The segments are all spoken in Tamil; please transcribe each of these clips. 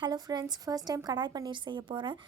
ஹலோ ஃப்ரெண்ட்ஸ், ஃபர்ஸ்ட் டைம் கடாய் பன்னீர் செய்ய போகிறேன்.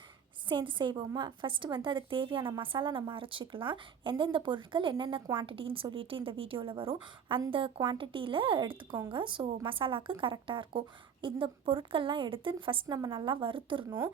சேர்ந்து செய்வோமா? ஃபஸ்ட்டு வந்து அதுக்கு தேவையான மசாலா நம்ம அரைச்சிக்கலாம். எந்தெந்த பொருட்கள் என்னென்ன குவான்டிட்டின்னு சொல்லிட்டு இந்த வீடியோவில் வரும். அந்த குவான்டிட்டியில் எடுத்துக்கோங்க. ஸோ மசாலாவுக்கு கரெக்டாக இருக்கும். இந்த பொருட்கள்லாம் எடுத்து ஃபஸ்ட் நம்ம நல்லா வறுத்துடணும்.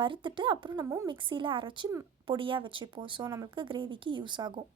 வறுத்துட்டு அப்புறம் நம்ம மிக்சியில் அரைச்சி பொடியாக வச்சுப்போம். ஸோ நம்மளுக்கு கிரேவிக்கு யூஸ் ஆகும்.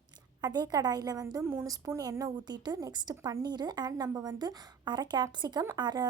அதே கடாயில் வந்து 3 ஸ்பூன் எண்ணெய் ஊற்றிட்டு நெக்ஸ்ட்டு பன்னீர் அண்ட் நம்ம வந்து அரை கேப்சிகம் அரை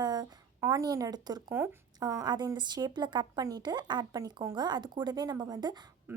ஆனியன் எடுத்திருக்கோம். அதை இந்த ஷேப்பில் கட் பண்ணிவிட்டு ஆட் பண்ணிக்கோங்க. அது கூடவே நம்ம வந்து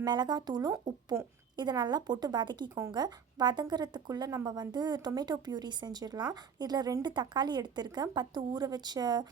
மிளகாத்தூளும் உப்பும் இதை நல்லா போட்டு வதக்கிக்கோங்க. வதங்குறதுக்குள்ளே நம்ம வந்து டொமேட்டோ பியூரி செஞ்சிடலாம். இதில் 2 தக்காளி எடுத்திருக்கேன், 10 ஊற வச்ச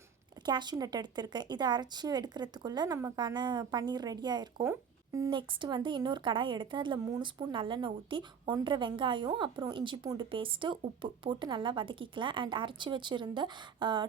கேஷ்யூ நட் எடுத்திருக்கேன். இதை அரைச்சி எடுக்கிறதுக்குள்ளே நமக்கான பன்னீர் ரெடியாக இருக்கும். நெக்ஸ்ட்டு வந்து இன்னொரு கடாய் எடுத்து அதில் 3 ஸ்பூன் நல்லெண்ணெய் ஊற்றி 1.5 வெங்காயம் அப்புறம் இஞ்சி பூண்டு பேஸ்ட்டு உப்பு போட்டு நல்லா வதக்கிக்கலாம். அண்ட் அரைச்சி வச்சுருந்த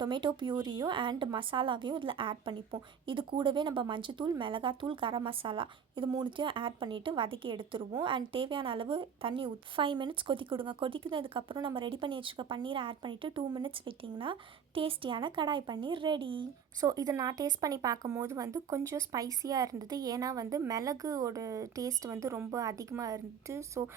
டொமேட்டோ பியூரியும் அண்ட் மசாலாவையும் இதில் ஆட் பண்ணிப்போம். இது கூடவே நம்ம மஞ்சத்தூள், மிளகாத்தூள், கரம் மசாலா இது 3த்தையும் ஆட் பண்ணிவிட்டு வதக்கி எடுத்துருவோம். அண்ட் தேவையான அளவு தண்ணி ஊற்றி 5 மினிட்ஸ் கொதிக்கிடுங்க. கொதிக்கிறதுக்கப்புறம் நம்ம ரெடி பண்ணி வச்சுக்க பன்னீரை ஆட் பண்ணிவிட்டு 2 மினிட்ஸ் விட்டிங்கன்னா டேஸ்டியான கடாய் பன்னீர் ரெடி. ஸோ இதை நான் டேஸ்ட் பண்ணி பார்க்கும்போது வந்து கொஞ்சம் ஸ்பைஸியாக இருந்தது. ஏன்னா வந்து மிளகுவோட டேஸ்ட் வந்து ரொம்ப அதிகமாக இருந்தது. ஸோ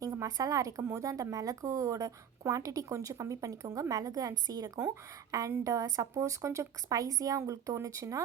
நீங்கள் மசாலா அரைக்கும் போது அந்த மிளகுவோட குவான்டிட்டி கொஞ்சம் கம்மி பண்ணிக்கோங்க, மிளகு அண்ட் சீரகம். அண்ட் சப்போஸ் கொஞ்சம் ஸ்பைஸியாக உங்களுக்கு தோணுச்சுன்னா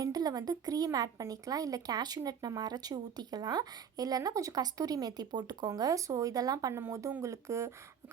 எண்டில் வந்து க்ரீம் ஆட் பண்ணிக்கலாம், இல்லை கேஷ்யூ நட் நம்ம அரைச்சி ஊற்றிக்கலாம், இல்லைன்னா கொஞ்சம் கஸ்தூரி மேத்தி போட்டுக்கோங்க. ஸோ இதெல்லாம் பண்ணும்போது உங்களுக்கு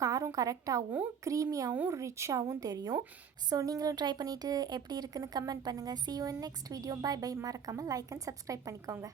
காரம் கரெக்டாகவும் க்ரீமியாகவும் ரிச்சாகவும் தெரியும். ஸோ நீங்களும் ட்ரை பண்ணிவிட்டு எப்படி இருக்குன்னு கமெண்ட் பண்ணுங்கள். See you in next video. Bye bye. மறக்காமல் லைக் அண்ட் சப்ஸ்கிரைப் பண்ணிக்கோங்க.